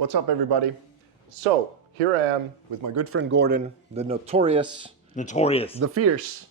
What's up, everybody? So, here I am with my good friend Gordon, the the fierce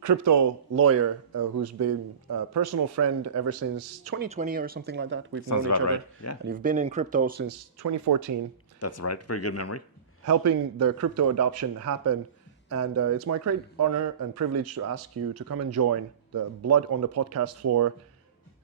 crypto lawyer who's been a personal friend ever since 2020 or something like that. We've Sounds known each about other. right, yeah. And you've been in crypto since 2014, That's right. Very good memory. helping the crypto adoption happen. And it's my great honor and privilege to ask you to come and join the Blood on the Podcast Floor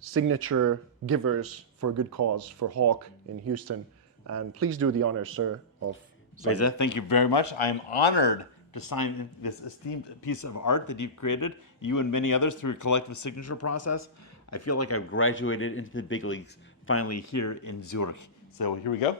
signature givers for a good cause for Hawk in Houston. And please do the honor, sir, of signing. Vesa, thank you very much. I am honored to sign this esteemed piece of art that you've created, you and many others, through a collective signature process. I feel like I've graduated into the big leagues finally here in Zurich. So here we go.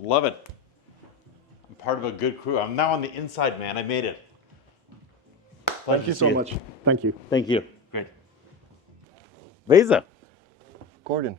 Love it. I'm part of a good crew. I'm now on the inside, man. I made it. Thank you so much. Thank you. Thank you. Great. Vesa, Gordon,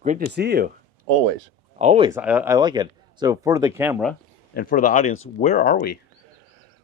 great to see you. always. Always. I like it. So for the camera and for the audience, where are we?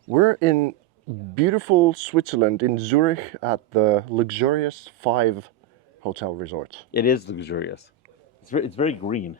We're in beautiful Switzerland, in Zurich, at the luxurious 5 hotel resort. It is luxurious. It's very green.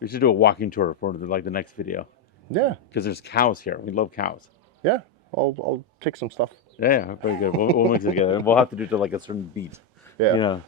We should do a walking tour for the next video Yeah, because there's cows here. We love cows. yeah. I'll take some stuff. Yeah, very good. We'll mix it together. We'll have to do it to like a certain beat. Yeah. You know.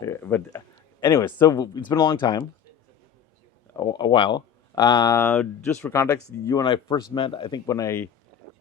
Yeah, but anyways, so it's been a long time. A while. Just for context, you and I first met, I think, when I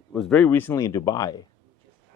was very recently in Dubai,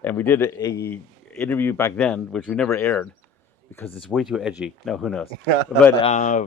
and we did a interview back then, which we never aired because it's way too edgy. No, who knows? But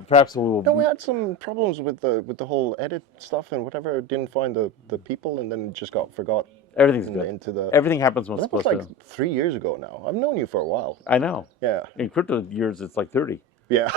perhaps we will. No, we had some problems with the whole edit stuff and whatever. Didn't find the people, and then it just got forgot. Everything's good. Into the. Everything happens when it's That was supposed like to. 3 years ago now. I've known you for a while. I know. Yeah. In crypto years, it's like 30. Yeah.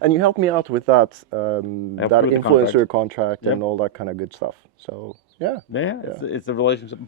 And you helped me out with that that with the influencer contract Yep. and all that kind of good stuff. So yeah. Yeah, it's a relationship.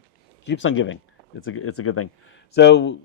Keeps on giving. It's a good thing. So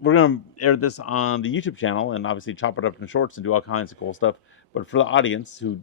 we're gonna air this on the YouTube channel and obviously chop it up in shorts and do all kinds of cool stuff. But for the audience who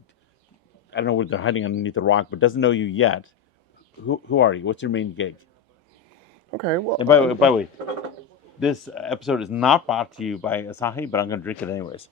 I don't know what they're hiding underneath the rock, but doesn't know you yet, who are you? What's your main gig? Okay. Well. And by the way, this episode is not brought to you by Asahi, but I'm gonna drink it anyways.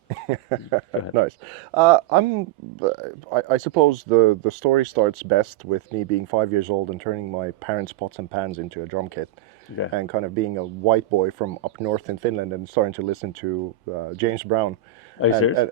Nice. I suppose the story starts best with me being 5 years old and turning my parents' pots and pans into a drum kit, Okay. and kind of being a white boy from up north in Finland and starting to listen to James Brown. Are you serious?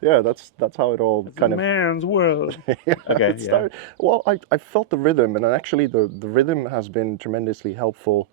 Yeah. That's how it all kind a of. man's world. Yeah, Okay, it started. Well, I felt the rhythm, and actually the rhythm has been tremendously helpful,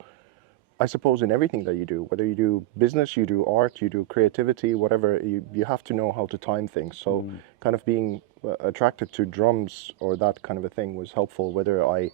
I suppose, in everything that you do. Whether you do business, you do art, you do creativity, whatever, you have to know how to time things. So kind of being attracted to drums or that kind of a thing was helpful, whether I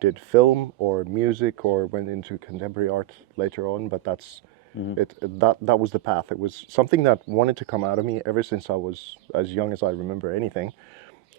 did film or music or went into contemporary art later on, but that's that was the path. It was something that wanted to come out of me ever since I was as young as I remember anything.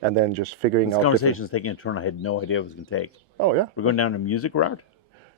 And then just figuring This out conversation is taking a turn I had no idea it was gonna take. Oh yeah. We're going down a music route.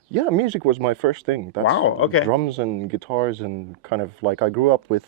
Yeah, music was my first thing. That's Wow, okay. Drums and guitars, and kind of like I grew up with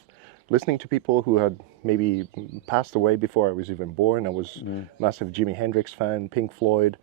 listening to people who had maybe passed away before I was even born. I was massive Jimi Hendrix fan, Pink Floyd,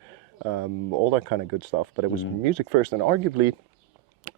all that kind of good stuff. But it was music first, and arguably,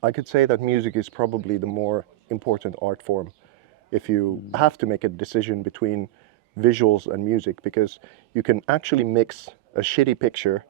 I could say that music is probably the more important art form if you have to make a decision between visuals and music, because you can actually mix a shitty picture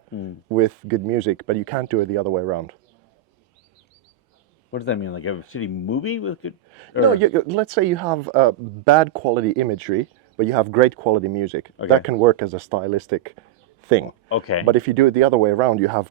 with good music, but you can't do it the other way around. What does that mean? Like a shitty movie with good? No, let's say you have bad quality imagery, but you have great quality music. Okay. That can work as a stylistic thing. Okay. But if you do it the other way around, you have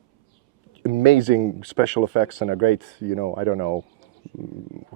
amazing special effects and a great, I don't know,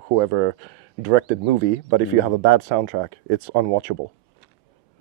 whoever directed movie. But if you have a bad soundtrack, it's unwatchable.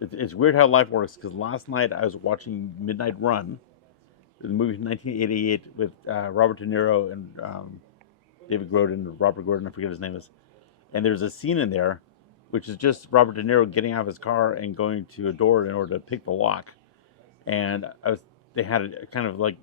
It's weird how life works, because last night I was watching Midnight Run, the movie from 1988 with Robert De Niro and David Grodin, Robert Gordon, I forget his name is. And there's a scene in there which is just Robert De Niro getting out of his car and going to a door in order to pick the lock. And they had a kind of like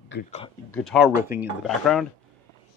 guitar riffing in the background.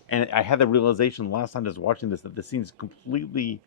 And I had the realization last time I was watching this that the scene's completely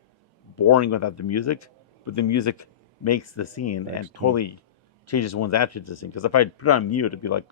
boring without the music, but the music makes the scene and totally changes one's attitude to the scene. Because if I put it on mute, it'd be like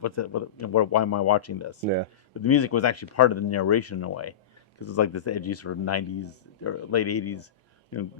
what's it? Why am I watching this? Yeah. But the music was actually part of the narration in a way, because it's like this edgy sort of '90s or late '80s,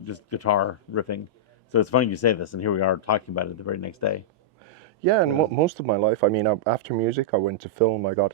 just guitar riffing. So it's funny you say this, and here we are talking about it the very next day. Yeah, and Yeah. most of my life, I mean, after music, I went to film. I got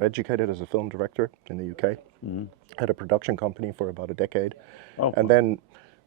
educated as a film director in the UK. Had a production company for about a decade, Oh, and wow. then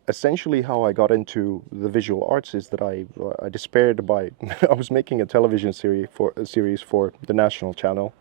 essentially how I got into the visual arts is that I despaired by I was making a television series for the national channel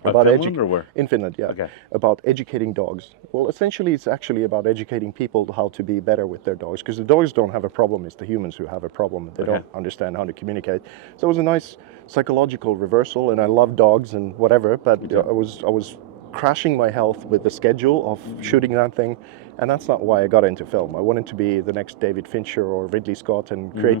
about Finland or where? in Finland, yeah, Okay. about educating dogs. Well, essentially, it's actually about educating people how to be better with their dogs, because the dogs don't have a problem; it's the humans who have a problem. They Okay. don't understand how to communicate. So it was a nice psychological reversal, and I love dogs and whatever, but I was crashing my health with the schedule of shooting that thing, and that's not why I got into film. I wanted to be the next David Fincher or Ridley Scott and create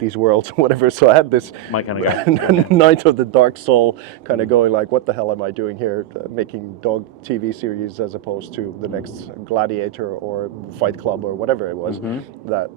these worlds, whatever. So I had this My kind of guy. Night of the Dark Soul kind of going like, what the hell am I doing here, making dog TV series as opposed to the next Gladiator or Fight Club or whatever it was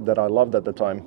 that I loved at the time.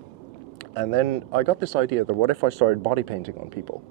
And then I got this idea that what if I started body painting on people,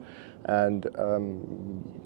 and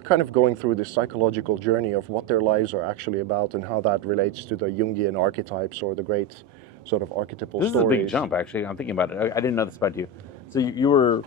kind of going through this psychological journey of what their lives are actually about and how that relates to the Jungian archetypes or the great sort of archetypal This stories. is a big jump, actually. I'm thinking about it. I didn't know this about you. So you were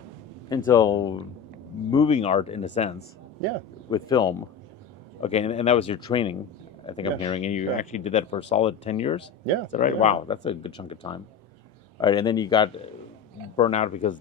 into moving art in a sense Yeah, with film. Okay, and that was your training, I think I'm Yes, hearing, and you yeah. actually did that for a solid 10 years? yeah. Is that right? yeah. Wow, that's a good chunk of time. All right, and then you got burnt out because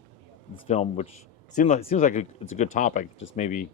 this film, which seems like it's a good topic, just maybe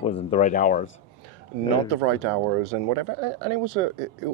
wasn't the right hours. Not the right hours and whatever. And it was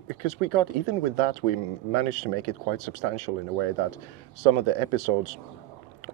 because we got, even with that, we managed to make it quite substantial in a way that some of the episodes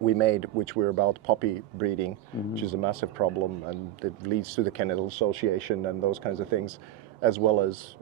we made, which were about puppy breeding, which is a massive problem, and it leads to the kennel association and those kinds of things, as well as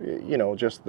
just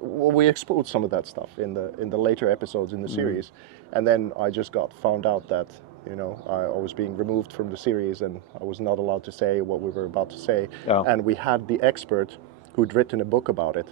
well, we exposed some of that stuff in the later episodes in the series, and then I just got found out that I was being removed from the series and I was not allowed to say what we were about to say, Oh. and we had the expert who'd written a book about it,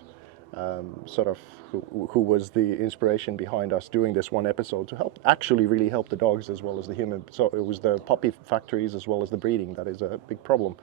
sort of who was the inspiration behind us doing this one episode to really help the dogs as well as the human. So it was the puppy factories as well as the breeding that is a big problem.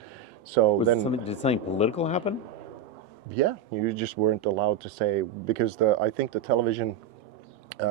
So Did something political happen? yeah, you just weren't allowed to say, because I think the television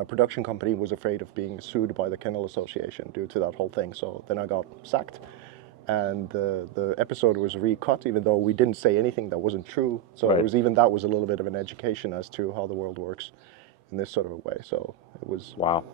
production company was afraid of being sued by the Kennel Association due to that whole thing. So then I got sacked, and the episode was recut, even though we didn't say anything that wasn't true. So Right. that was a little bit of an education as to how the world works in this sort of a way. So it was, Wow.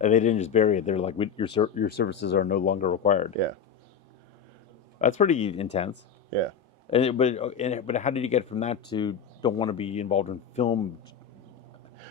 And they didn't just bury it. They're like, your services are no longer required. yeah, That's pretty intense. yeah. But how did you get from that to don't want to be involved in film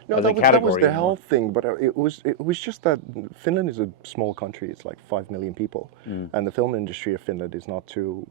No, as a that was category the anymore? health thing, but it was just that Finland is a small country. It's like 5 million people, and the film industry of Finland is not too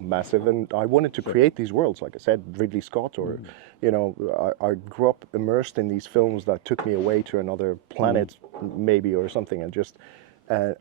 massive. And I wanted to create these worlds, like I said, Ridley Scott, or I grew up immersed in these films that took me away to another planet, maybe, or something, and just.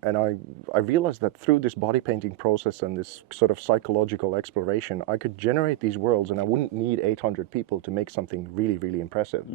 And I realized that through this body painting process and this sort of psychological exploration, I could generate these worlds, and I wouldn't need 800 people to make something really, really impressive.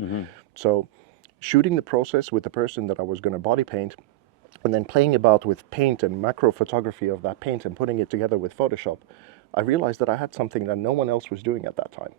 So shooting the process with the person that I was going to body paint, and then playing about with paint and macro photography of that paint and putting it together with Photoshop, I realized that I had something that no one else was doing at that time.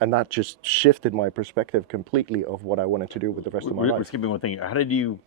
And that just shifted my perspective completely of what I wanted to do with the rest of my We're life. skipping one thing. How did you?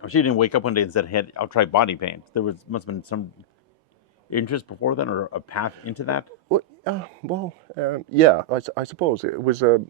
I'm sure you didn't wake up one day and said, "Hey, I'll try body paint." Must have been some interest before then, or a path into that. Yeah, I suppose it was a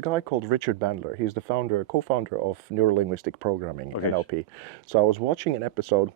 guy called Richard Bandler. He's the co-founder of neurolinguistic programming, Okay. NLP. So I was watching an episode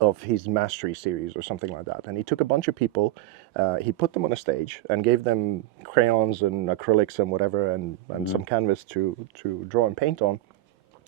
of his mastery series or something like that, and he took a bunch of people, he put them on a stage and gave them crayons and acrylics and whatever, and some canvas to draw and paint on.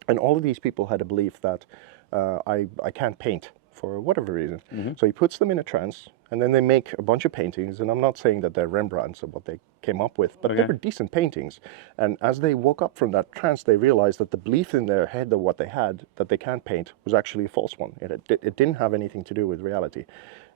And all of these people had a belief that I can't paint for whatever reason. So he puts them in a trance, and then they make a bunch of paintings. And I'm not saying that they're Rembrandts or what they came up with, but they were decent paintings. And as they woke up from that trance, they realized that the belief in their head of what they had, that they can't paint, was actually a false one. It didn't have anything to do with reality.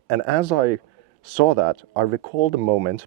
And as I saw that, I recalled a moment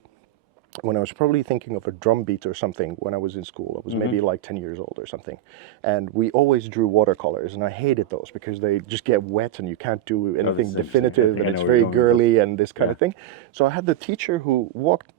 when I was probably thinking of a drum beat or something when I was in school. I was maybe like 10 years old or something. And we always drew watercolors, and I hated those because they just get wet and you can't do anything definitive, and it's very girly and this kind of thing. So I had the teacher who walked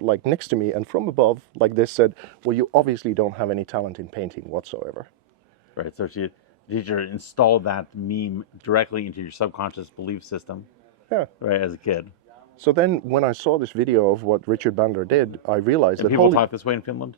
like next to me and from above like this said, well, you obviously don't have any talent in painting whatsoever. Right. So the teacher installed that meme directly into your subconscious belief system. Yeah. Right, as a kid. So then when I saw this video of what Richard Bandler did, I realized and that people talk this way in Finland?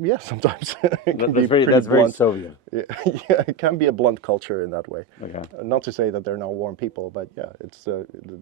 Yeah, sometimes. It can be that's very blunt. Soviet. Yeah, it can be a blunt culture in that way. Okay. Not to say that they're not warm people, but yeah, it's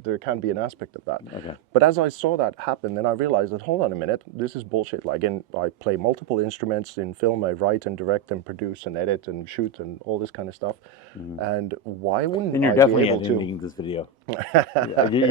there can be an aspect of that. Okay. But as I saw that happen, then I realized that, hold on a minute, this is bullshit. Like, I play multiple instruments in film. I write and direct and produce and edit and shoot and all this kind of stuff. And why wouldn't and you're I definitely be able to? editing this video. You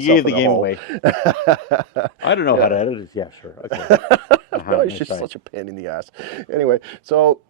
gave the game away. I don't know how to edit it. Yeah, sure. Okay. No, it's just such a pain in the ass. Anyway, so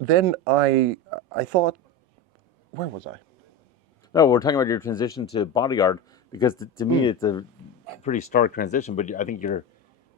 then I thought, where was I? No, we're talking about your transition to body art, because to me it's a pretty stark transition. But I think you're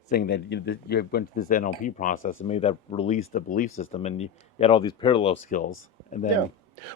saying that you went through this NLP process and maybe that released a belief system, and you had all these parallel skills, and then. Yeah.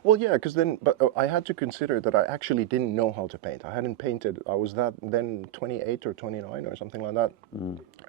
Well, yeah, because then, but I had to consider that I actually didn't know how to paint. I hadn't painted. I was then 28 or 29 or something like that,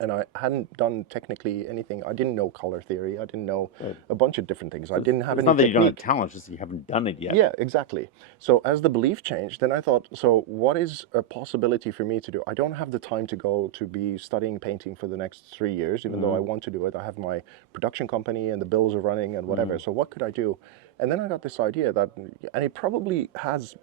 and I hadn't done technically anything. I didn't know color theory. I didn't know a bunch of different things. I didn't have any. It's not that technique. you don't have talent; it's just you haven't done it yet. Yeah, exactly. So as the belief changed, then I thought, so what is a possibility for me to do? I don't have the time to go to be studying painting for the next 3 years, even though I want to do it. I have my production company and the bills are running and whatever. So what could I do? And then I got this idea that, and it probably has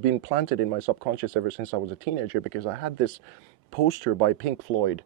been planted in my subconscious ever since I was a teenager, because I had this poster by Pink Floyd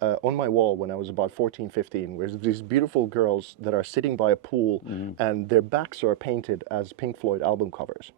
on my wall when I was about 14, 15, where these beautiful girls that are sitting by a pool and their backs are painted as Pink Floyd album covers.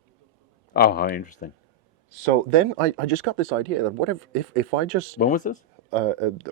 Oh, how interesting. So then I just got this idea that what if I just... When was this?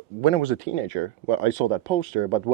When I was a teenager, well, I saw that poster, but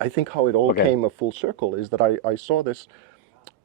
I think how it all came a full circle is that I saw this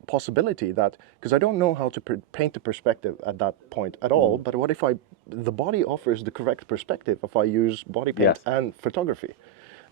possibility that, because I don't know how to paint the perspective at that point at all, but what if the body offers the correct perspective if I use body paint and photography?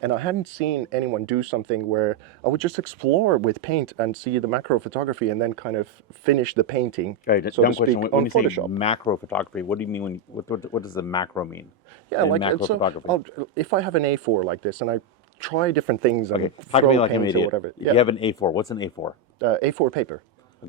And I hadn't seen anyone do something where I would just explore with paint and see the macro photography and then kind of finish the painting, so to speak, on Photoshop. When you say macro photography, what do you mean? What does the macro mean? Yeah, like macro photography. If I have an A4 like this and I try different things and Talk to me throw like paint or whatever. If you have an A4, what's an A4? A4 paper.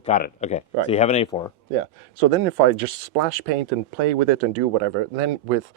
Got it. Okay. Right. So you have an A4. Yeah. So then if I just splash paint and play with it and do whatever, then with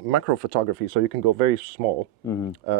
macro photography, so you can go very small,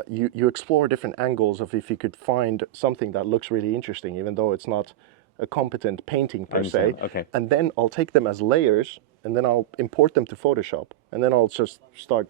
you explore different angles of if you could find something that looks really interesting, even though it's not a competent painting per se. Okay. And then I'll take them as layers, and then I'll import them to Photoshop, and then I'll just start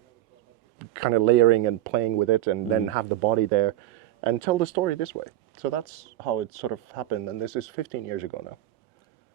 kind of layering and playing with it, and then have the body there, and tell the story this way. So that's how it sort of happened, and this is 15 years ago now.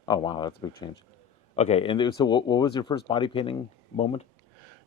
Oh wow, that's a big change. Okay, and so what was your first body painting moment?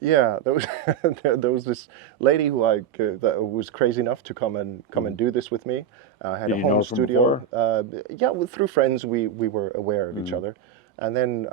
Yeah, there was this lady who that was crazy enough to come and do this with me. I had Did a you know home her from studio. before? Through friends, we were aware of each other. And then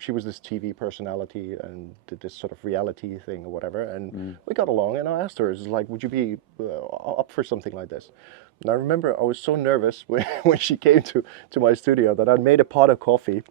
she was this TV personality and did this sort of reality thing or whatever. And we got along, and I asked her, "Is like, would you be up for something like this?" And I remember I was so nervous when she came to my studio that I'd made a pot of coffee.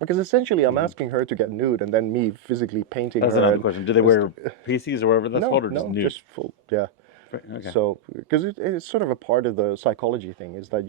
Because essentially I'm asking her to get nude and then me physically painting That's her. That's another question. Do they wear pasties or whatever that's called, or just nude? Just full, yeah. Okay. So, because it's sort of a part of the psychology thing, is that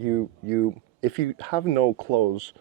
if you have no clothes,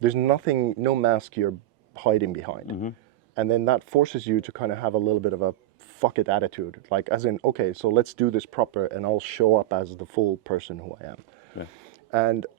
there's nothing, no mask you're hiding behind. And then that forces you to kind of have a little bit of a fuck it attitude. Like, as in, okay, so let's do this proper and I'll show up as the full person who I am. Yeah.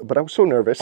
But I was so nervous.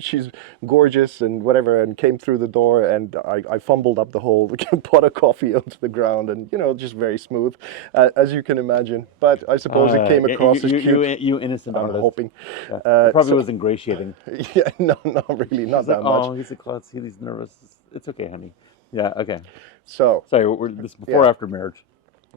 She's gorgeous and whatever, and came through the door, and I fumbled up the whole pot of coffee onto the ground, and just very smooth, as you can imagine. But I suppose it came across as cute. You innocent I'm artist. hoping. It probably was ingratiating. Yeah, no, not really, not that much. Oh, he's a klutz. He's nervous. It's okay, honey. Yeah. Okay. So. Sorry, this before or after marriage?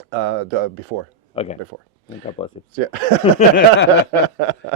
Before. Okay. Before. God bless you. Yeah.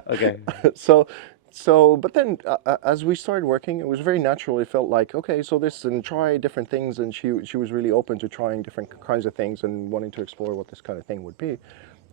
Okay. So So, but then as we started working, it was very natural. It felt like, okay, so this and try different things, and she was really open to trying different kinds of things and wanting to explore what this kind of thing would be.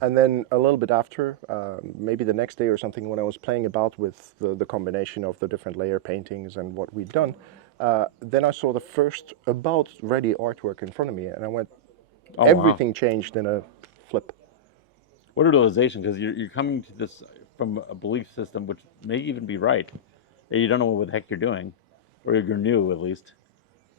And then a little bit after, maybe the next day or something, when I was playing about with the combination of the different layer paintings and what we'd done, then I saw the first about ready artwork in front of me, and I went, Oh wow. everything changed in a flip. What a realization, because you're coming to this from a belief system which may even be right, that you don't know what the heck you're doing, or you're new at least,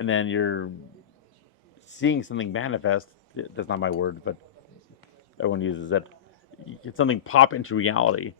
and then you're seeing something manifest. That's not my word, but everyone uses it. Get something pop into reality.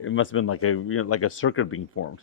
It must have been like like a circuit being formed.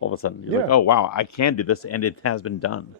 All of a sudden, you're like, Yeah, oh wow, I can do this, and it has been done.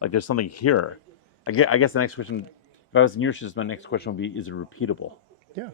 Like there's something here. I guess the next question, if I was in your shoes, my next question would be, is it repeatable? yeah.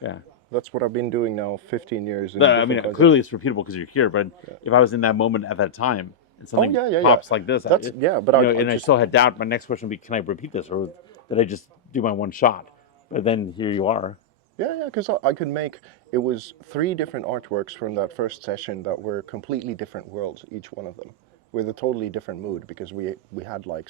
Yeah. That's what I've been doing now, 15 years in I mean, different kinds of. clearly it's repeatable because you're here. But if I was in that moment at that time and Oh something yeah, yeah, yeah. pops like this, That's yeah. But I and I just still had doubt, my next question would be, can I repeat this, or did I just do my one shot? But then here you are. yeah, because I could make. It was 3 different artworks from that first session that were completely different worlds, each one of them, with a totally different mood because we had like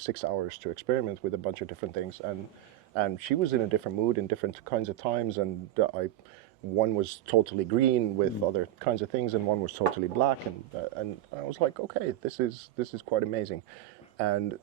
6 hours to experiment with a bunch of different things, and she was in a different mood in different kinds of times, and one was totally green with other kinds of things, and one was totally black, and I was like, okay, this is quite amazing, and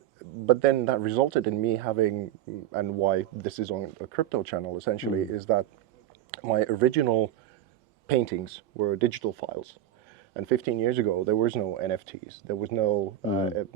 but then that resulted in me having, and why this is on a crypto channel essentially, is that my original paintings were digital files. And 15 years ago, there was no NFTs. There was no,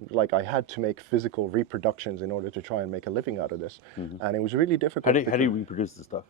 like I had to make physical reproductions in order to try and make a living out of this. And it was really difficult. How do you reproduce this stuff?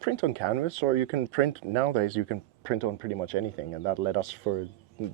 Print on canvas, or you can print, nowadays you can print on pretty much anything. And that led us for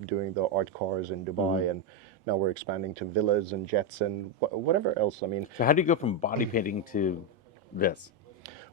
doing the art cars in Dubai. And now we're expanding to villas and jets and whatever else. I mean, So how do you go from body painting to this?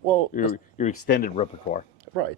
well, Your extended repertoire. right.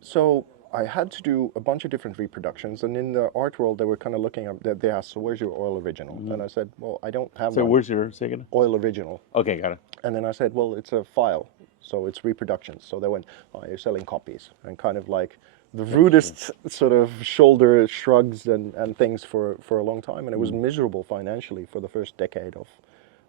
So I had to do a bunch of different reproductions, and in the art world, they were kind of looking up. They asked, "So where's your oil original?" And I said, "Well, I don't have So one where's your second? oil original." Okay, got it. And then I said, "Well, it's a file, so it's reproductions." So they went, "Oh, you're selling copies," and kind of like the rudest sort of shoulder shrugs and things for a long time, and it was miserable financially for the first decade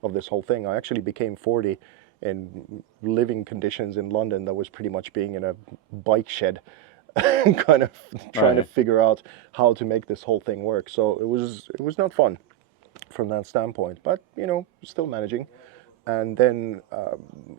of this whole thing. I actually became 40 in living conditions in London that was pretty much being in a bike shed, kind of trying to Right. figure out how to make this whole thing work. So it was not fun from that standpoint, but still managing. And then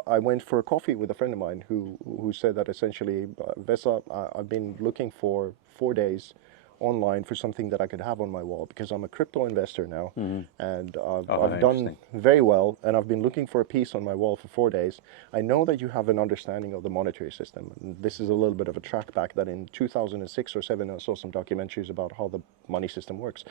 I went for a coffee with a friend of mine who said that essentially, Vesa, I've been looking for 4 days online for something that I could have on my wall because I'm a crypto investor now, and I've done Interesting. very well, and I've been looking for a piece on my wall for 4 days. I know that you have an understanding of the monetary system. And this is a little bit of a track back that in 2006 or 7 I saw some documentaries about how the money system works,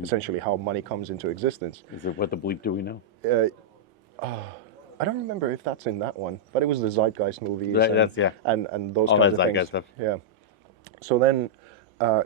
essentially how money comes into existence. Is it what the bleep do we know? I don't remember if that's in that one, but it was the Zeitgeist movies That's yeah. and those All kinds that of Zeitgeist things. stuff. Yeah. So then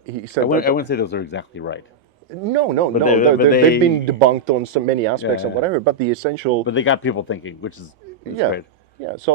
he said I wouldn't say those are exactly right, no, no, but no. but They've been debunked on so many aspects Yeah, and yeah. whatever. But the essential, but they got people thinking, which is yeah, great. yeah. So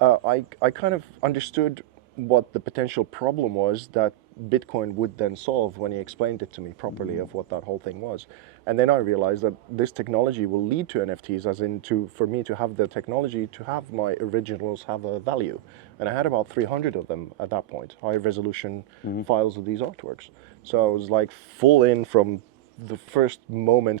Yeah. I kind of understood what the potential problem was that Bitcoin would then solve when he explained it to me properly of what that whole thing was. And then I realized that this technology will lead to NFTs, as in for me to have the technology to have my originals have a value. And I had about 300 of them at that point, high resolution files of these artworks. So I was like full in from the first moment,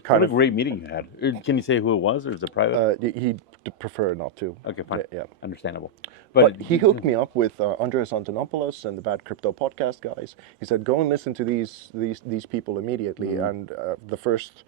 What kind a of. great meeting you had. Can you say who it was, or is it private? He'd prefer not to. Okay, fine. Yeah. Understandable. But he hooked me up with Andreas Antonopoulos and the Bad Crypto podcast guys. He said, "Go and listen to these people immediately." And the first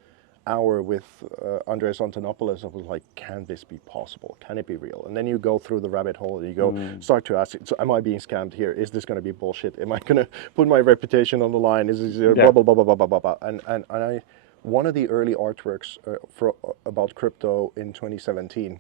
hour with Andreas Antonopoulos, I was like, "Can this be possible? Can it be real?" And then you go through the rabbit hole and you go start to ask, "So am I being scammed here? Is this going to be bullshit? Am I going to put my reputation on the line? Is this blah blah blah blah blah blah blah?" And I, one of the early artworks about crypto in 2017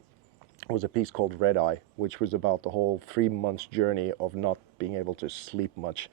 was a piece called Red Eye, which was about the whole 3 months journey of not being able to sleep much,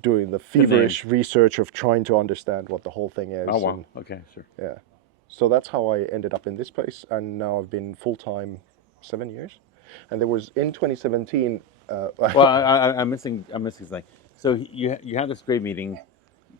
doing the feverish research of trying to understand what the whole thing is. Oh wow. And, Okay, sure. yeah. So that's how I ended up in this place, and now I've been full-time 7 years. And there was in 2017. Well, I'm missing something. So you had this great meeting.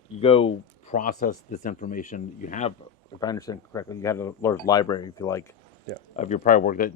you go process this information. You have, if I understand correctly, you have a large library, if you like, Yeah. of your prior work that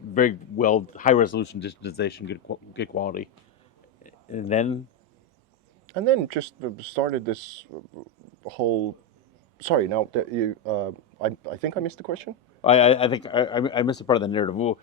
very well, high resolution digitization, good quality, and then And then just started this whole. Sorry, now that you. I think I missed the question. I think I missed a part of the narrative. Well,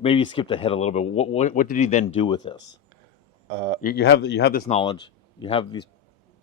maybe you skipped ahead a little bit. What did he then do with this? You have this knowledge. You have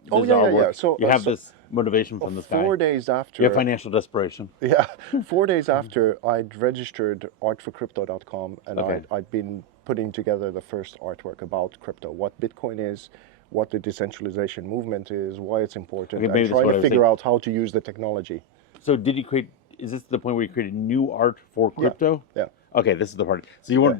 Oh this yeah, yeah, artwork. yeah. So, You have this motivation from this guy. 4 days You have after, financial desperation. yeah, 4 days after I'd registered artforcrypto.com, and Okay. I'd been putting together the first artwork about crypto, what Bitcoin is, what the decentralization movement is, why it's important, Okay, and maybe that's trying what to I was figure saying. out how to use the technology. So did you create? Is this the point where you created new art for Yeah, crypto? yeah, Okay, this is the part. So you yeah. weren't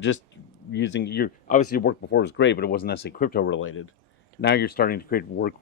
just using your obviously your work before was great, but it wasn't necessarily crypto related. Now you're starting to create work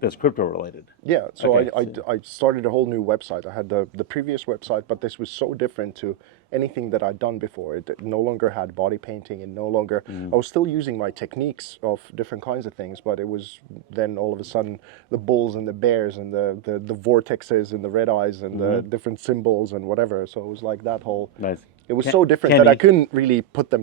that's crypto related. Yeah, so Okay. I started a whole new website. I had the previous website, but this was so different to anything that I'd done before. It no longer had body painting, and no longer, I was still using my techniques of different kinds of things, but it was then all of a sudden the bulls and the bears and the vortexes and the red eyes and the different symbols and whatever. So it was like that whole, Nice. it was so different that I Kenny. couldn't really put them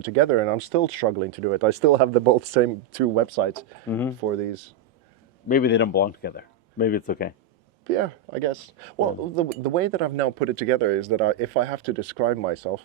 together, and I'm still struggling to do it. I still have the both same two websites for these. Maybe they don't belong together. Maybe it's okay. Yeah, I guess. Well, the way that I've now put it together is that if I have to describe myself,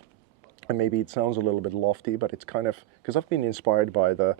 and maybe it sounds a little bit lofty, but it's kind of because I've been inspired by the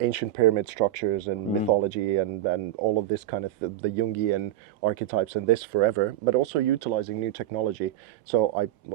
ancient pyramid structures and mythology and all of this kind of the Jungian archetypes and this forever, but also utilizing new technology. So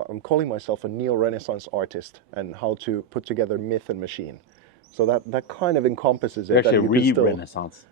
I'm calling myself a neo-Renaissance artist and how to put together myth and machine. So that kind of encompasses You're it. That actually you can still, re-Renaissance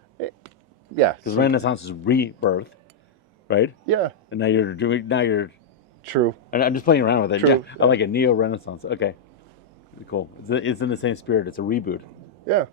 yeah, because Renaissance is rebirth, right? yeah, And now you're doing now you're. true, And I'm just playing around with it. Yeah, true, I like a neo-Renaissance. Okay, cool. It's in the same spirit. It's a reboot. yeah.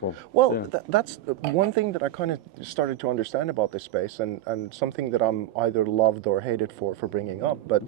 Cool. Well, So, that's one thing that I kind of started to understand about this space, and something that I'm either loved or hated for bringing up. But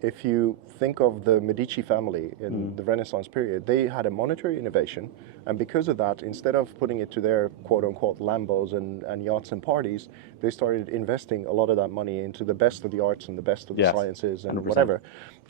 if you think of the Medici family in the Renaissance period, they had a monetary innovation, and because of that, instead of putting it to their quote-unquote Lambos and yachts and parties, they started investing a lot of that money into the best of the arts and the best of the yes, sciences and 100%. whatever.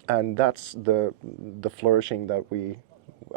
And that's the flourishing that we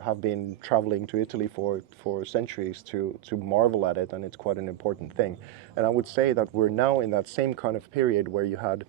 have been traveling to Italy for centuries to marvel at it, and it's quite an important thing. And I would say that we're now in that same kind of period where you had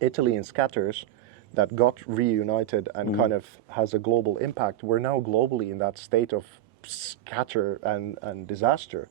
Italy in scatters that got reunited and kind of has a global impact. We're now globally in that state of scatter and disaster.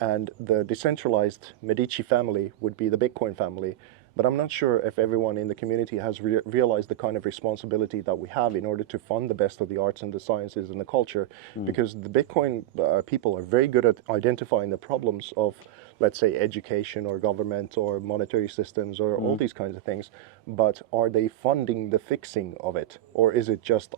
And the decentralized Medici family would be the Bitcoin family. But I'm not sure if everyone in the community has realized the kind of responsibility that we have in order to fund the best of the arts and the sciences and the culture, because the Bitcoin people are very good at identifying the problems of, let's say, education or government or monetary systems or all these kinds of things. But are they funding the fixing of it? Or is it just,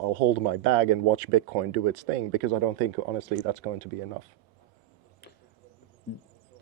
I'll hold my bag and watch Bitcoin do its thing? Because I don't think, honestly, that's going to be enough.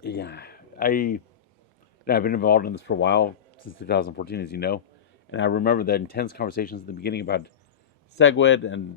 Yeah, I I've been involved in this for a while since 2014, as you know, and I remember the intense conversations at the beginning about SegWit and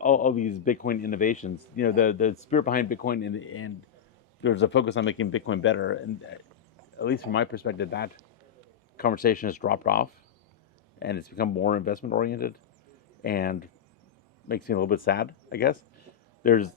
all these Bitcoin innovations. You know, the spirit behind Bitcoin and there's a focus on making Bitcoin better. And at least from my perspective, that conversation has dropped off, and it's become more investment oriented, and makes me a little bit sad. I guess there's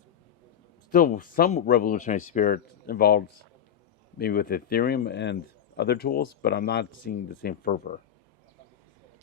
still some revolutionary spirit involved, maybe with Ethereum and other tools, but I'm not seeing the same fervor.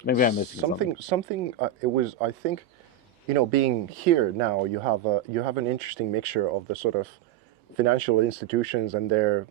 Maybe I'm missing something. Something. It was. I think, being here now, you have an interesting mixture of the sort of financial institutions and their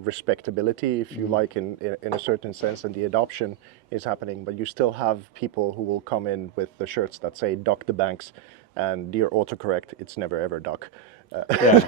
respectability, if you like, in a certain sense, and the adoption is happening. But you still have people who will come in with the shirts that say "Duck the banks," and "Dear autocorrect, it's never ever duck." Yeah.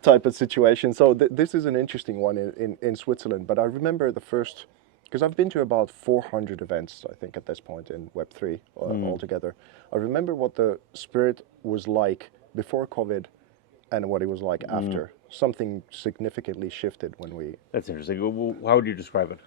Type of situation. So this is an interesting one in Switzerland. But I remember the first, because I've been to about 400 events, I think, at this point in Web3 altogether. I remember what the spirit was like before COVID and what it was like after. Something significantly shifted when That's interesting. How would you describe it?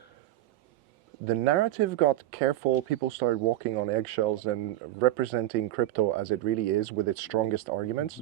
the narrative got careful. People started walking on eggshells and representing crypto as it really is with its strongest arguments.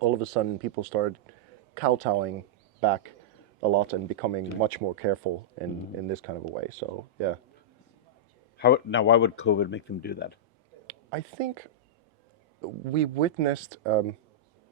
All of a sudden, people started kowtowing back a lot and becoming much more careful in this kind of a way. So yeah, Why would COVID make them do that? I think we witnessed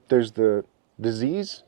there's the disease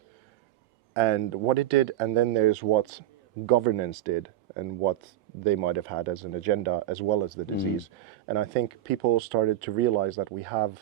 and what it did, and then there's what governance did and what they might have had as an agenda as well as the disease. And I think people started to realize that we have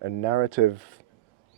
a narrative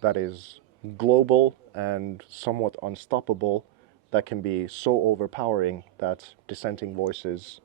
that is global and somewhat unstoppable that can be so overpowering that dissenting voices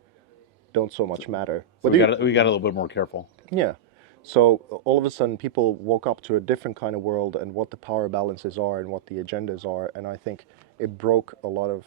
don't so much matter. So we got a little bit more careful. Yeah. So all of a sudden, people woke up to a different kind of world and what the power balances are and what the agendas are. And I think it broke a lot of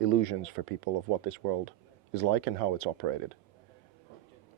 illusions for people of what this world is like and how it's operated.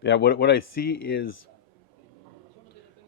Yeah, what I see is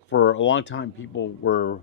for a long time people were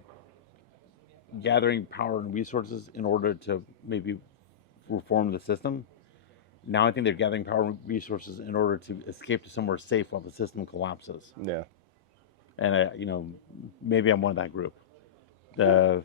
gathering power and resources in order to maybe reform the system. Now I think they're gathering power and resources in order to escape to somewhere safe while the system collapses. Yeah. And maybe I'm one of that group. I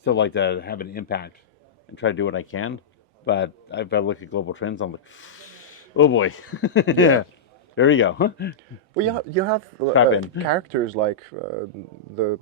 still like to have an impact and try to do what I can, but if I look at global trends, I'm like, oh boy, Yeah. there you go. Well, you have Strap in. characters like the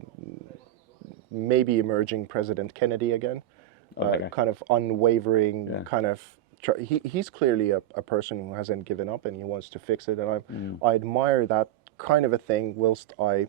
maybe emerging President Kennedy again, Okay. kind of unwavering, Yeah. kind of. He's clearly a person who hasn't given up and he wants to fix it, and I admire that kind of a thing. Whilst I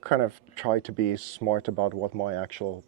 kind of try to be smart about what my actual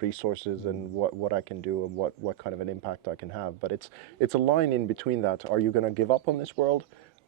resources and what I can do and what kind of an impact I can have. But it's a line in between that. Are you going to give up on this world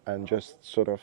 and just sort of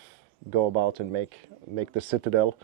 go about and make the citadel,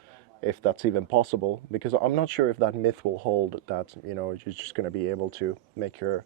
if that's even possible? Because I'm not sure if that myth will hold, that you're just going to be able to make your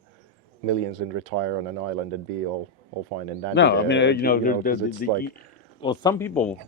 millions and retire on an island and be all fine and dandy. No, I mean, 'cause it's like, well, some people.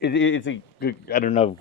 It's a good. I don't know.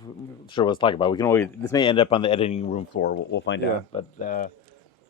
Sure, what to talk about. We can always. This may end up on the editing room floor. We'll find Yeah. out. But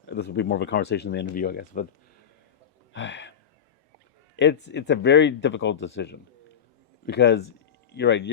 this will be more of a conversation in the interview, I guess. But it's a very difficult decision because you're right.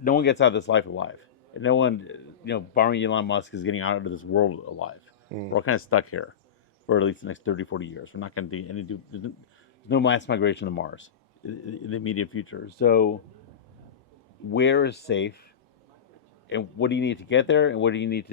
No one gets out of this life alive, and no one, barring Elon Musk, is getting out of this world alive. We're all kind of stuck here for at least the next 30, 40 years. We're not going to do any. There's no mass migration to Mars in the immediate future. So, where is safe, and what do you need to get there, and what do you need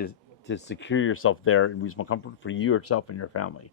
to secure yourself there in reasonable comfort for you yourself and your family?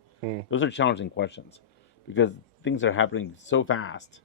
Those are challenging questions because things are happening so fast,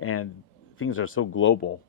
and things are so global,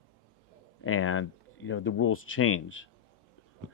and the rules change.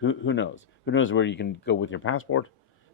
Who knows? Who knows where you can go with your passport?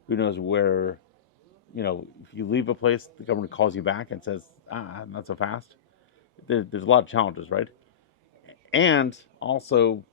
Who knows where, if you leave a place, the government calls you back and says, not so fast. There's a lot of challenges, right? And also,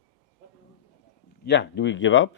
yeah, do we give up,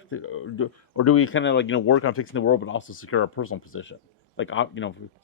or do we kind of work on fixing the world, but also secure our personal position, sort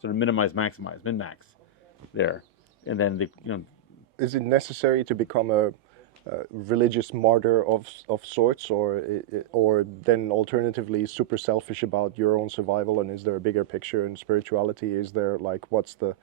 of minimize, maximize, min max, there, and then is it necessary to become a religious martyr of sorts, or then alternatively super selfish about your own survival? And is there a bigger picture in spirituality? Is there what's the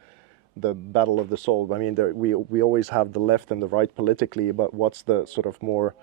battle of the soul? I mean, we always have the left and the right politically, but what's the sort of more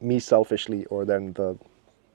me selfishly, or then the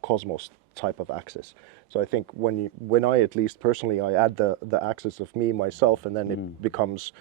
cosmos type of axis? So I think when I at least personally I add the axis of me, myself, and then it becomes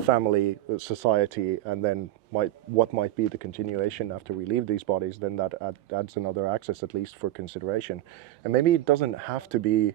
family, society, and then what might be the continuation after we leave these bodies, then that adds another axis at least for consideration. And maybe it doesn't have to be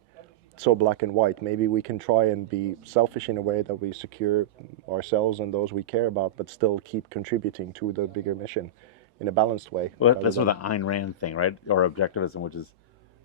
so black and white. Maybe we can try and be selfish in a way that we secure ourselves and those we care about, but still keep contributing to the bigger mission in a balanced way. well, that's sort of the Ayn Rand thing, right? Or objectivism, which is,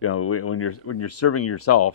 when you're serving yourself,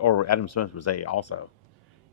or Adam Smith would say also,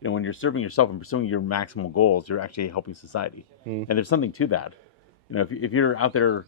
when you're serving yourself and pursuing your maximal goals, you're actually helping society. And there's something to that. If you're out there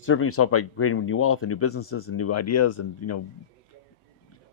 serving yourself by creating new wealth and new businesses and new ideas and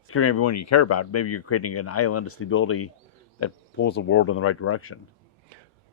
securing everyone you care about, maybe you're creating an island of stability that pulls the world in the right direction.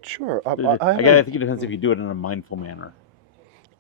Sure. I think it depends if you do it in a mindful manner.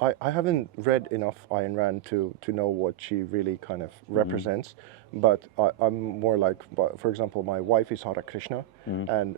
I haven't read enough Ayn Rand to know what she really kind of represents, but I'm more for example, my wife is Hare Krishna, and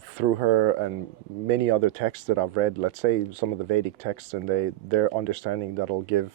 through her and many other texts that I've read, let's say some of the Vedic texts, and their understanding that'll give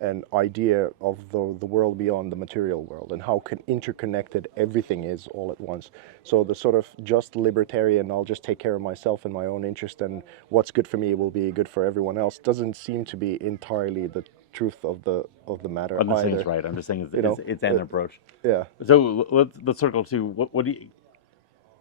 an idea of the world beyond the material world and how interconnected everything is all at once. So the sort of just libertarian, I'll just take care of myself and my own interest, and what's good for me will be good for everyone else, doesn't seem to be entirely the truth of the matter I'm not saying either. it's right. I'm just saying You know, it's an approach. yeah. So let's circle to what do you,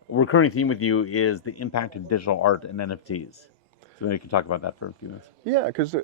a recurring theme with you is the impact of digital art and NFTs. So maybe we can talk about that for a few minutes. Yeah, because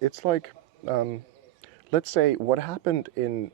it's like, let's say what happened in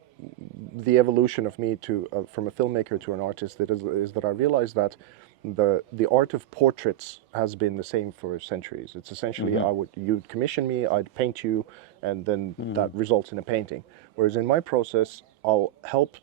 the evolution of me to from a filmmaker to an artist is that I realized that the art of portraits has been the same for centuries. It's essentially you'd commission me, I'd paint you, and then that results in a painting. Whereas in my process, I'll help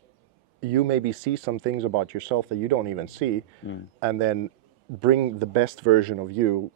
you maybe see some things about yourself that you don't even see, and then bring the best version of you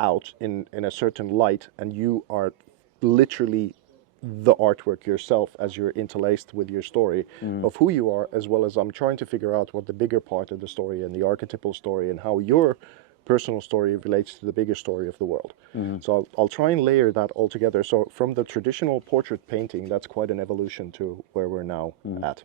out in a certain light, and you are literally the artwork yourself as you're interlaced with your story of who you are, as well as I'm trying to figure out what the bigger part of the story and the archetypal story and how your personal story relates to the bigger story of the world. So I'll try and layer that all together. So from the traditional portrait painting, that's quite an evolution to where we're now at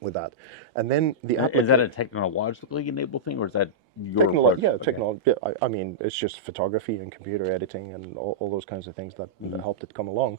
with that. And then the Is that a technologically enabled thing, or is that your technology, approach? yeah, Okay. technology. Yeah, I mean, it's just photography and computer editing and all those kinds of things that helped it come along.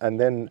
And then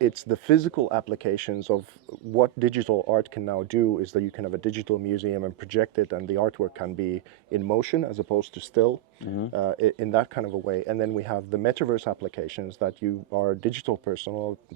it's the physical applications of what digital art can now do is that you can have a digital museum and project it, and the artwork can be in motion as opposed to still, in that kind of a way. And then we have the metaverse applications that you are digital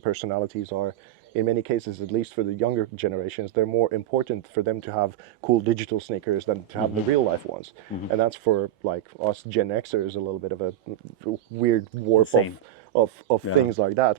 personalities are. In many cases, at least for the younger generations, they're more important for them to have cool digital sneakers than to have the real life ones. And that's for like us Gen Xers, a little bit of a weird warp Insane. of Yeah. things like that.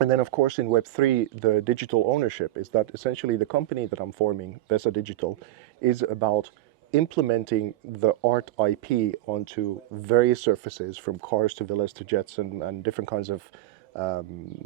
And then, of course, in Web3, the digital ownership is that essentially the company that I'm forming, Vesa Digital, is about implementing the art IP onto various surfaces, from cars to villas to jets and different kinds of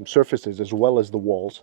surfaces, as well as the walls,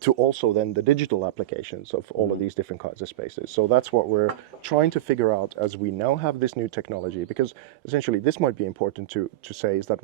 to also then the digital applications of all of these different kinds of spaces. So that's what we're trying to figure out as we now have this new technology, because essentially this might be important to say, is that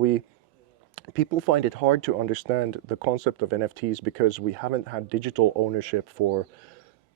people find it hard to understand the concept of NFTs because we haven't had digital ownership for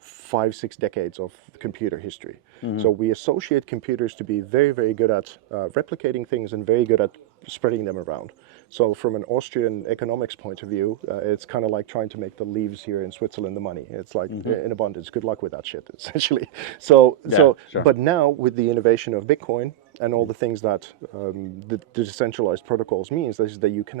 5-6 decades of computer history. So we associate computers to be very, very good at replicating things and very good at spreading them around. So from an Austrian economics point of view, it's kind of like trying to make the leaves here in Switzerland the money. It's like in abundance. Good luck with that shit, essentially. So, Sure. but now with the innovation of Bitcoin and all the things that the decentralized protocols means, is that you can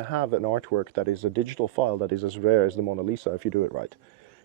have an artwork that is a digital file that is as rare as the Mona Lisa if you do it right.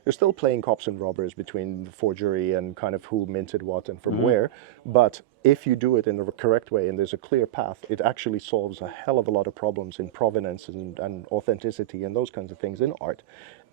You're still playing cops and robbers between the forgery and kind of who minted what and from where, but if you do it in the correct way and there's a clear path, it actually solves a hell of a lot of problems in provenance and authenticity and those kinds of things in art.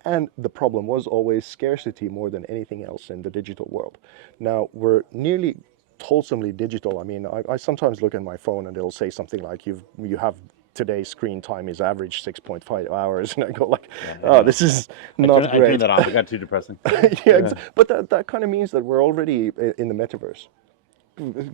And the problem was always scarcity more than anything else in the digital world. Now we're nearly wholesomely digital. I mean, I sometimes look at my phone and it'll say something like you have today's screen time is average 6.5 hours, and I go like, oh, this is not I great. turned that off. It got too depressing. Yeah, but that kind of means that we're already in the metaverse,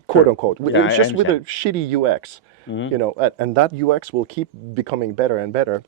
quote unquote. Yeah, It's I just with a understand. shitty UX, and that UX will keep becoming better and better.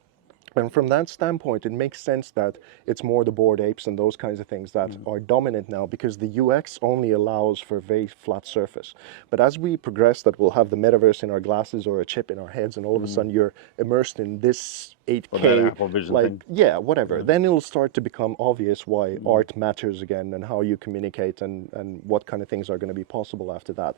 And from that standpoint, it makes sense that it's more the bored apes and those kinds of things that are dominant now, because the UX only allows for a very flat surface. But as we progress, that we'll have the metaverse in our glasses or a chip in our heads, and all of a sudden you're immersed in this Or that 8K, Apple Vision like, thing. yeah, whatever. Then it'll start to become obvious why art matters again, and how you communicate, and what kind of things are going to be possible after that.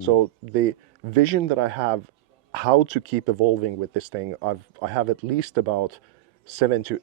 So the vision that I have, how to keep evolving with this thing, I have at least about 7 to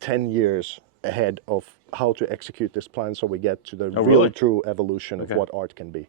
10 years ahead of how to execute this plan, so we get to the Oh, real really? true evolution of Okay. what art can be.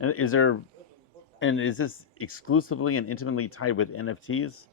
And is this exclusively and intimately tied with NFTs,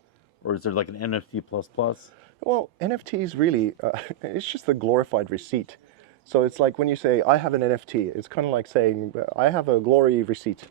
or is there like an NFT plus plus? Well, NFTs really, it's just a glorified receipt. So it's like when you say, I have an NFT, it's kind of like saying, I have a glory receipt.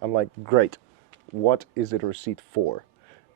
I'm like, great. What is it a receipt for?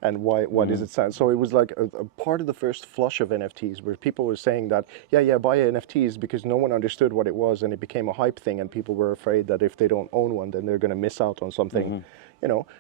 And why? What does it stand? So it was like a part of the first flush of NFTs where people were saying that, yeah, buy NFTs, because no one understood what it was, and it became a hype thing, and people were afraid that if they don't own one, then they're going to miss out on something,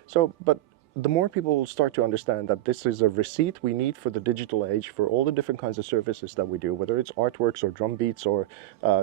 So, but the more people start to understand that this is a receipt we need for the digital age for all the different kinds of services that we do, whether it's artworks or drum beats or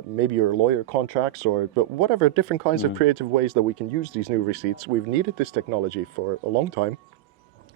maybe your lawyer contracts or but whatever different kinds of Mm. creative ways that we can use these new receipts. We've needed this technology for a long time.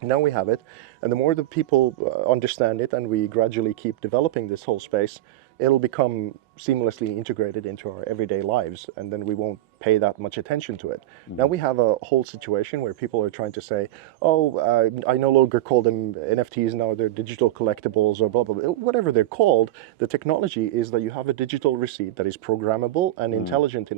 Now we have it, and the more the people understand it and we gradually keep developing this whole space, it'll become seamlessly integrated into our everyday lives, and then we won't pay that much attention to it. Now we have a whole situation where people are trying to say, oh, I no longer call them NFTs, now they're digital collectibles or blah, blah, blah. Whatever they're called, the technology is that you have a digital receipt that is programmable and intelligent in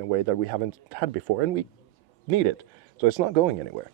a way that we haven't had before, and we need it. So it's not going anywhere.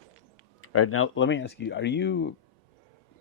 All right, now let me ask you: are you?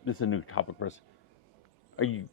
This is a new topic for us. Are you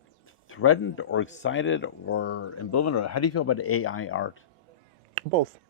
threatened or excited or ambivalent? Or how do you feel about AI art? Both.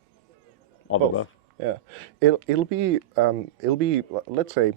All the Both. above. Yeah. It'll be let's say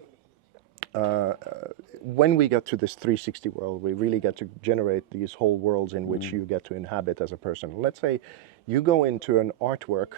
when we get to this 360 world, we really get to generate these whole worlds in which you get to inhabit as a person. Let's say you go into an artwork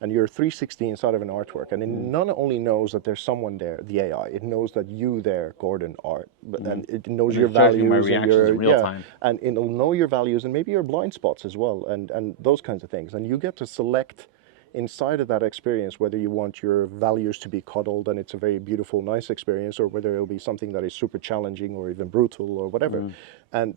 and you're 360 inside of an artwork, and it not only knows that there's someone there, the AI, it knows that you there, Gordon, are, but and it knows And your it's judging my values and reactions your in real time. and it'll know your values and maybe your blind spots as well, and those kinds of things, and you get to select inside of that experience whether you want your values to be coddled and it's a very beautiful nice experience, or whether it'll be something that is super challenging or even brutal or whatever, and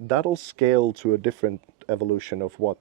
that'll scale to a different evolution of what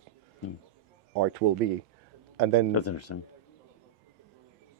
art will be, and then That's interesting.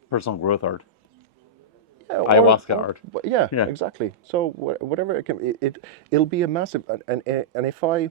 Personal growth art, yeah, ayahuasca art. yeah, Yeah. exactly. So whatever it can, it'll be a massive, and if I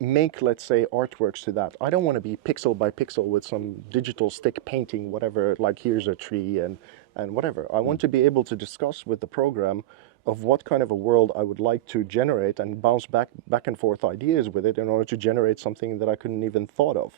make, let's say, artworks to that, I don't want to be pixel by pixel with some digital stick painting, whatever. Like here's a tree and whatever. I want to be able to discuss with the program of what kind of a world I would like to generate and bounce back and forth ideas with it in order to generate something that I couldn't even thought of.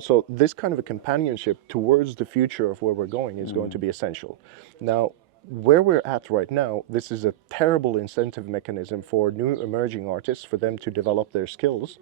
So this kind of a companionship towards the future of where we're going is going to be essential. Now, where we're at right now, this is a terrible incentive mechanism for new emerging artists for them to develop their skills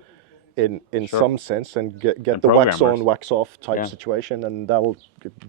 in Sure. some sense and get And the wax on, programmers. wax off type Yeah. situation, and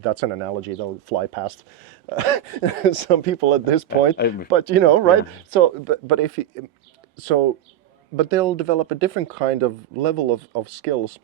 that's an analogy that'll fly past some people at this point. But right? Yeah. So, but if you, so, but they'll develop a different kind of level of skills,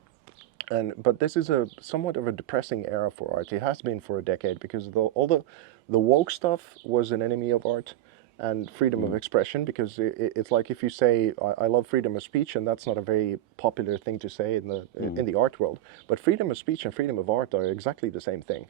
but this is a somewhat of a depressing era for art. It has been for a decade because all the woke stuff was an enemy of art and freedom of expression, because it's like if you say I love freedom of speech, and that's not a very popular thing to say in the art world, but freedom of speech and freedom of art are exactly the same thing.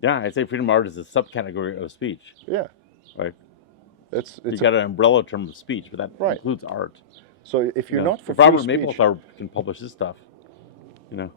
Yeah, I'd say freedom of art is a subcategory of speech, Yeah, right? it's You it's got an umbrella term of speech, but that right. includes art. So if you're not for If free Robert speech, Mapplethorpe can publish his stuff, you know.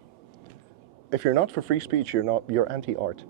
if you're not for free speech, you're anti-art.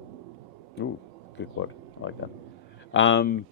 Ooh, good quote. I like that. Um,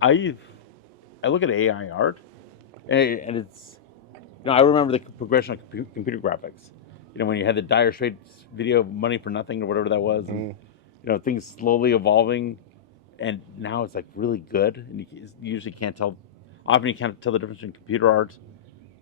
I I look at AI art, and it's I remember the progression of computer graphics. When you had the Dire Straits video, Money for Nothing, or whatever that was, and things slowly evolving, and now it's like really good, and you usually can't tell. Often you can't tell the difference between computer art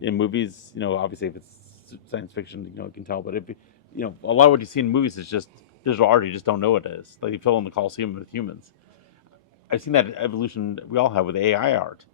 in movies. Obviously if it's science fiction, you can tell. But if a lot of what you see in movies is just digital art, you just don't know what it is. Like you fill in the Coliseum with humans. I've seen that evolution we all have with AI art.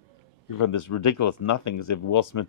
From this ridiculous nothing, as if Will Smith,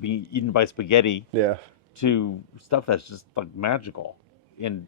being eaten by spaghetti, Yeah, to stuff that's just like magical in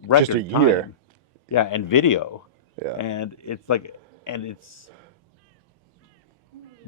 just a record year. time. Yeah, and video. Yeah. And it's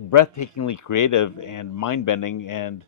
breathtakingly creative and mind bending, and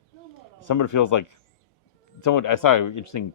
someone feels like I saw an interesting.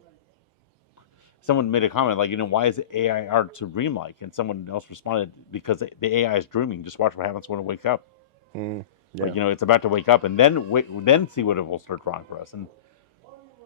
Someone made a comment like, why is AI art so dreamlike? And someone else responded, because the AI is dreaming. Just watch what happens when it wakes up. Yeah. It's about to wake up, and then see what it will start drawing for us. And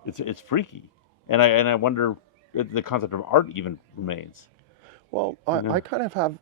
it's freaky, and I wonder if the concept of art even remains. Well, You I know, kind of have,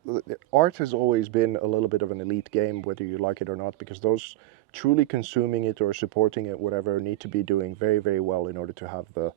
art has always been a little bit of an elite game, whether you like it or not, because those truly consuming it or supporting it, whatever, need to be doing very, very well in order to have the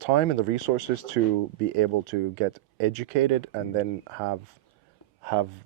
time and the resources to be able to get educated and then have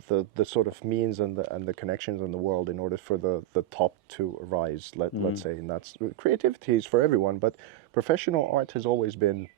the sort of means and the connections in the world in order for the top to arise. Let's say, and that's creativity is for everyone, but professional art has always been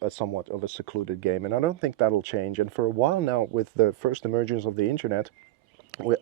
a somewhat of a secluded game, and I don't think that'll change. And for a while now, with the first emergence of the internet,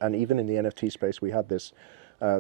and even in the NFT space, we had this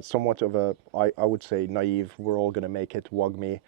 somewhat of a, I would say, naive, we're all going to make it, WOGME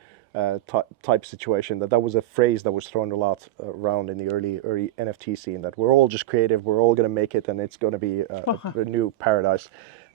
type situation. That was a phrase that was thrown a lot around in the early NFT scene, that we're all just creative, we're all going to make it, and it's going to be a new paradise.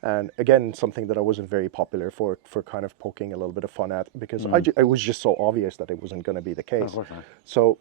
And again, something that I wasn't very popular for kind of poking a little bit of fun at, because it was just so obvious that it wasn't going to be the case. Of course not. So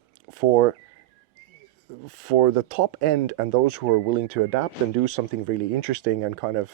for the top end and those who are willing to adapt and do something really interesting and kind of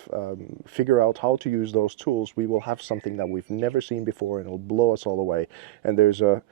figure out how to use those tools, we will have something that we've never seen before, and it'll blow us all away. And there's a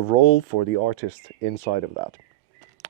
role for the artist inside of that.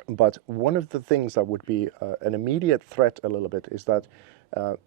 But one of the things that would be an immediate threat a little bit is that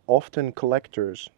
often collectors,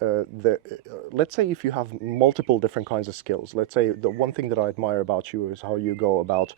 let's say if you have multiple different kinds of skills, let's say the one thing that I admire about you is how you go about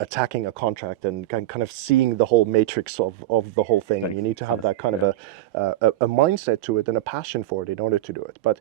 attacking a contract and kind of seeing the whole matrix of the whole thing. And you need to have that kind of a mindset to it and a passion for it in order to do it. But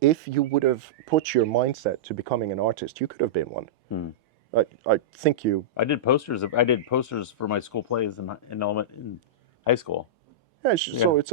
if you would have put your mindset to becoming an artist, you could have been one. I think you. I did posters for my school plays in high school. Yeah, so it's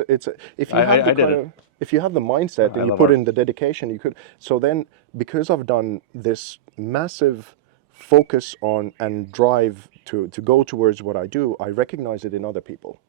if you have the kind of, if you have the mindset and you put in the dedication, you could. So then, because I've done this massive focus on and drive to go towards what I do, I recognize it in other people.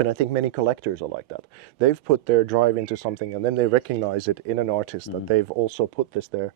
And I think many collectors are like that. They've put their drive into something, and then they recognize it in an artist that they've also put this there.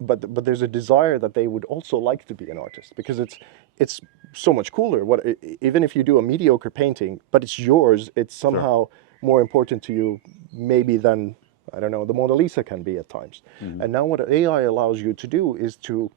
But there's a desire that they would also like to be an artist, because it's so much cooler. Even if you do a mediocre painting, but it's yours, it's somehow more important to you maybe than, I don't know, the Mona Lisa can be at times. And now what AI allows you to do is to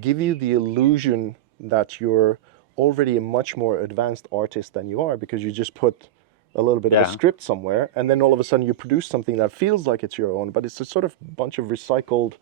give you the illusion that you're already a much more advanced artist than you are, because you just put a little bit of a script somewhere, and then all of a sudden you produce something that feels like it's your own, but it's a sort of bunch of recycled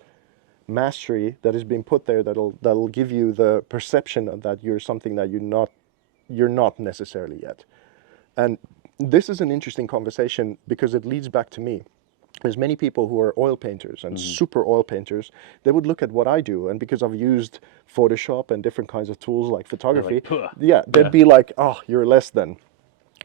mastery that is being put there that'll give you the perception that you're something that you're not necessarily yet. And this is an interesting conversation because it leads back to me. There's many people who are oil painters and super oil painters. They would look at what I do, and because I've used Photoshop and different kinds of tools like photography, they'd be like, "Oh, you're less than."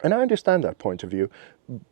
And I understand that point of view,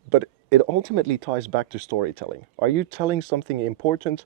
but it ultimately ties back to storytelling. Are you telling something important?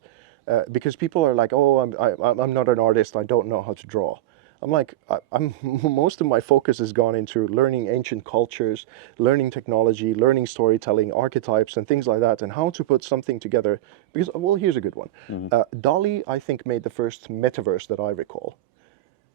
Because people are like, "Oh, I'm not an artist. I don't know how to draw." I'm like, most of my focus has gone into learning ancient cultures, learning technology, learning storytelling, archetypes, and things like that, and how to put something together. Because, well, here's a good one. Dali, I think, made the first metaverse that I recall,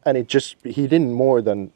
and he didn't more than.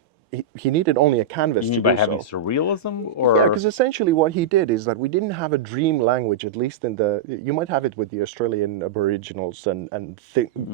He needed only a canvas to do so. By having surrealism, or yeah, because essentially what he did is that we didn't have a dream language, at least in the. You might have it with the Australian Aboriginals and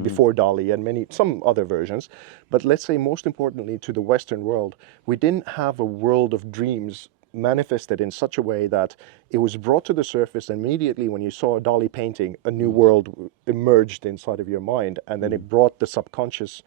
before Dali and some other versions, but let's say most importantly to the Western world, we didn't have a world of dreams manifested in such a way that it was brought to the surface immediately when you saw a Dali painting. A new world emerged inside of your mind, and then it brought the subconscious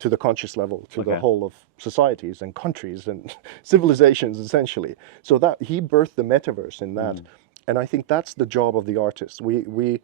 to the conscious level, to the whole of societies and countries and civilizations, essentially. So that he birthed the metaverse in that. And I think that's the job of the artist. We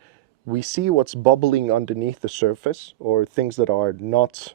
see what's bubbling underneath the surface, or things that are not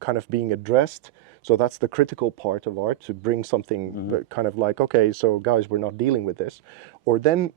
kind of being addressed. So that's the critical part of art, to bring something kind of like, okay, so guys, we're not dealing with this. Or then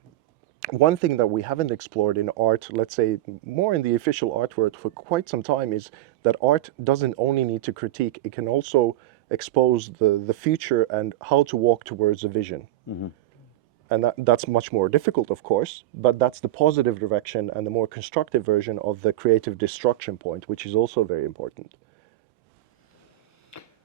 one thing that we haven't explored in art, let's say more in the official art world for quite some time, is that art doesn't only need to critique, it can also expose the future and how to walk towards a vision. And that's much more difficult, of course, but that's the positive direction and the more constructive version of the creative destruction point, which is also very important.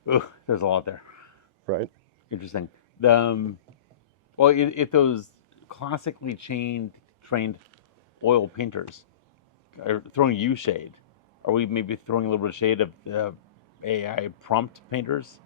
There's a lot there. Right. Interesting. Well, if those classically trained oil painters are throwing you shade, are we maybe throwing a little bit of shade of AI prompt painters?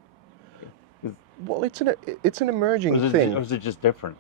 Well, it's an emerging thing. Or is it just different?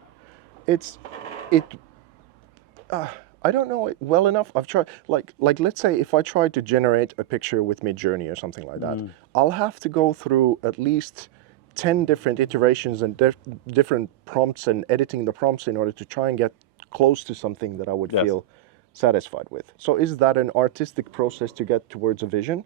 I don't know it well enough. I've tried, like let's say if I tried to generate a picture with Midjourney or something like that, I'll have to go through at least 10 different iterations and different prompts and editing the prompts in order to try and get close to something that I would feel satisfied with. So is that an artistic process to get towards a vision?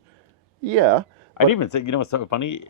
Yeah, I'd but even say, you know what's so funny?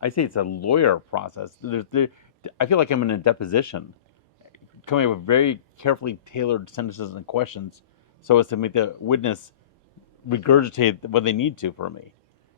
I say it's a lawyer process. I feel like I'm in a deposition, coming up with very carefully tailored sentences and questions so as to make the witness regurgitate what they need to for me.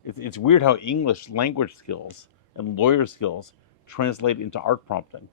It's weird how English language skills and lawyer skills translate into art prompting.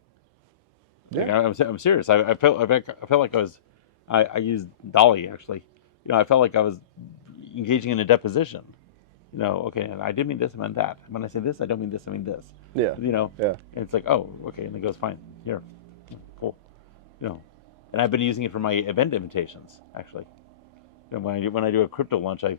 Like, yeah. I'm serious. I felt like I used Dolly actually. I felt like I was engaging in a deposition. Okay, and I did mean this, I meant that. When I say this, I don't mean this, I mean this. Yeah, yeah. And it's like, oh, okay, and it goes fine. Here, cool. And I've been using it for my event invitations actually. When I do a crypto lunch, I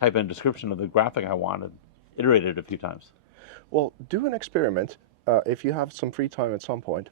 type in a description of the graphic I want and iterate it a few times. Well, do an experiment if you have some free time at some point.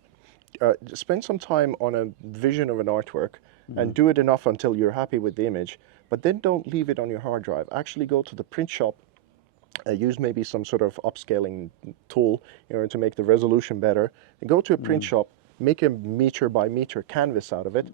Spend some time on a vision of an artwork and do it enough until you're happy with the image, but then don't leave it on your hard drive. Actually go to the print shop, use maybe some sort of upscaling tool in order to make the resolution better, and go to a print shop, make a meter by meter canvas out of it,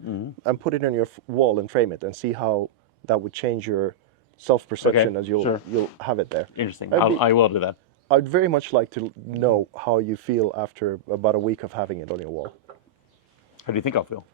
and put it on your wall and frame it, and see how that would change your self-perception Okay, as sure. you'll have it there. Interesting. I'd be- I will do that. I'd very much like to know how you feel after about a week of having it on your wall. How do you think I'll feel?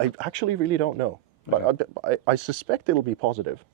I actually really don't know, but I suspect it'll be positive.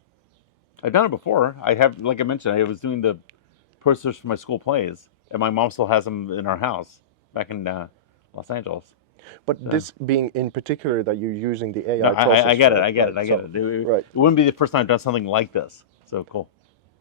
I've done it before. I have, like I mentioned, I was doing the posters for my school plays, and my mom still has them in our house back in Los Angeles. But this being in particular that you're using the AI No, process. I get it. for I get it. right? I get So- it. It Right. wouldn't be the first time I've done something like this. So cool.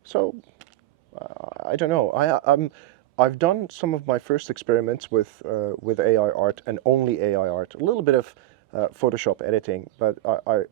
So I don't know. I've done some of my first experiments with AI art and only AI art. A little bit of Photoshop editing, but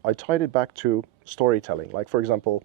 I tied it back to storytelling. Like for example,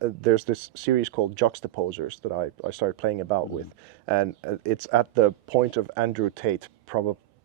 there's this series called Juxtaposers that I started playing about with, and it's at the point of Andrew Tate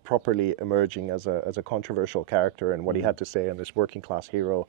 properly emerging as a controversial character and what he had to say in this working class hero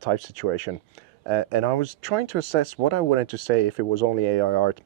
type situation. And I was trying to assess what I wanted to say if it was only AI art.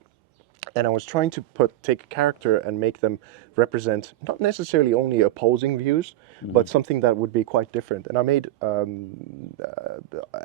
And I was trying to take a character and make them represent not necessarily only opposing views, but something that would be quite different. And I made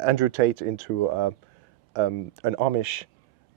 Andrew Tate into an Amish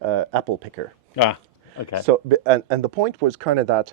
apple picker. Ah, okay. So, and the point was kind of that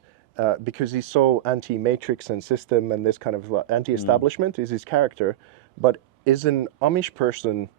because he's so anti-matrix and system and this kind of anti-establishment is his character, but is an Amish person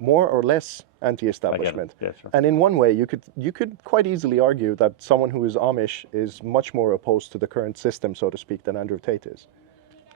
more or less anti-establishment? Yeah, sure. And in one way, you could quite easily argue that someone who is Amish is much more opposed to the current system, so to speak, than Andrew Tate is.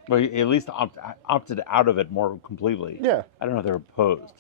Well, he at least opted out of it more completely. Yeah. I don't know if they're opposed.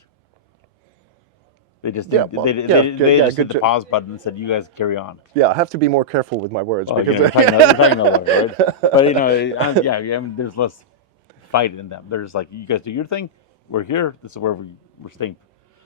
They just Yeah, did, well, they yeah, they yeah, just good hit the to- pause button and said, "You guys carry on." Yeah, I have to be more careful with my words Well, because you're talking about it, right? But yeah, I mean, there's less fight in them. They're just like, "You guys do your thing. We're here. This is where we're staying."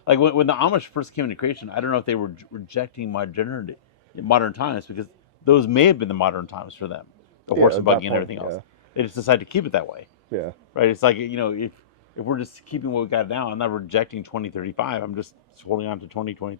Like when the Amish first came into creation, I don't know if they were rejecting modernity in modern times because those may have been the modern times for them, the Yeah, horse at and that buggy and point, everything else. yeah. They just decided to keep it that way, yeah. right? It's like if we're just keeping what we got now, I'm not rejecting 2035. I'm just holding on to 2020.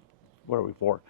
What are we for?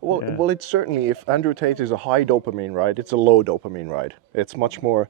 Well, Yeah. well, it's certainly if Andrew Tate is a high dopamine ride, it's a low dopamine ride. It's much more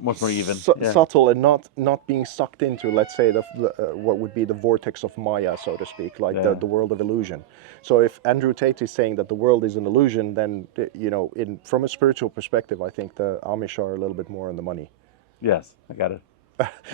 Much more even. Yeah. subtle and not being sucked into, let's say, what would be the vortex of Maya, so to speak, like Yeah. the world of illusion. So if Andrew Tate is saying that the world is an illusion, then from a spiritual perspective, I think the Amish are a little bit more on the money. Yes, I got it.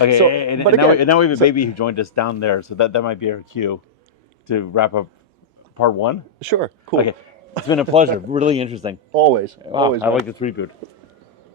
Okay, So, and, but and now, again, now we have a baby who joined us down there, so that might be our cue to wrap up part one. Sure, cool. Okay, it's been a pleasure. Really interesting. Always, Wow, always. I man. like this reboot.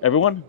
Everyone,